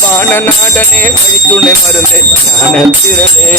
வானநாடனே வழித்துணை மருந்தே ஞானத்திரளே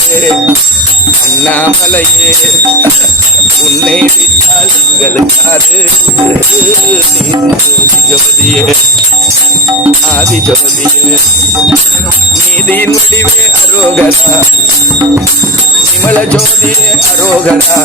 அண்ணாமலையே உன்னை விட்டால் எங்களுக்காரு ஜோதியே ஆதி ஜோதியே நீதியின் முடிவே அரோகரா விமல ஜோதியே அரோகரா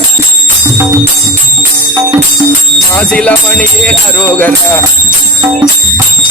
மாசிலமணியே அரோகரா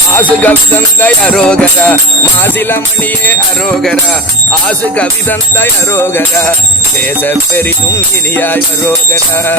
ஆசு கவிதந்தை அரோகரா மாசிலமணியே அரோகரா ஆசு கவிதந்தை அரோகரா பேச பெரிதும் இனியாய் அரோகரா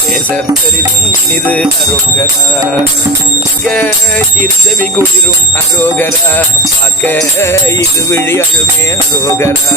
பேச பெரிதும் இனிது அரோகரா செவி குளிரும் அரோகரா பார்க்க இது விழி அழுமே அரோகரா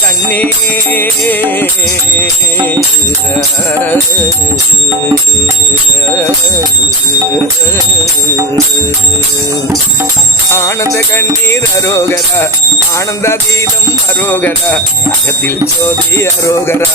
கண்ணே ஆனந்த கண்ணீர் அரோகரா ஆனந்த தீதம் அரோகரா அகத்தில் ஜோதி அரோகரா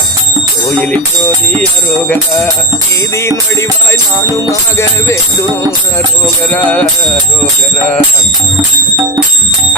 கோயிலில் ஜோதி அரோகரா நீதியின் வடிவாய் நானுமாக வேண்டும் அரோகரா அரோகரா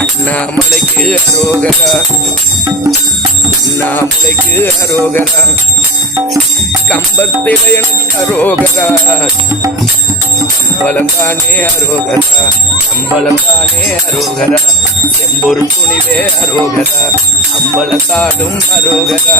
அண்ணாமலைக்கு அரோகரா அண்ணாமலைக்கு அரோகரா கம்பத்திலையன் அரோகரா அம்பலந்தானே அரோகரா அம்பலந்தானே அரோகரா செம்பொரு துணிவே அரோகரா அம்பலத்தாடும் அரோகரா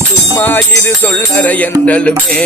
சும்மாயிரு சொல்லற எந்தலுமே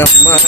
அம்மா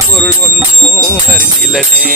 பொருள் ஒன்றும் அறிந்திலனே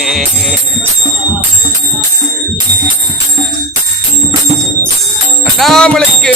அண்ணாமலைக்கு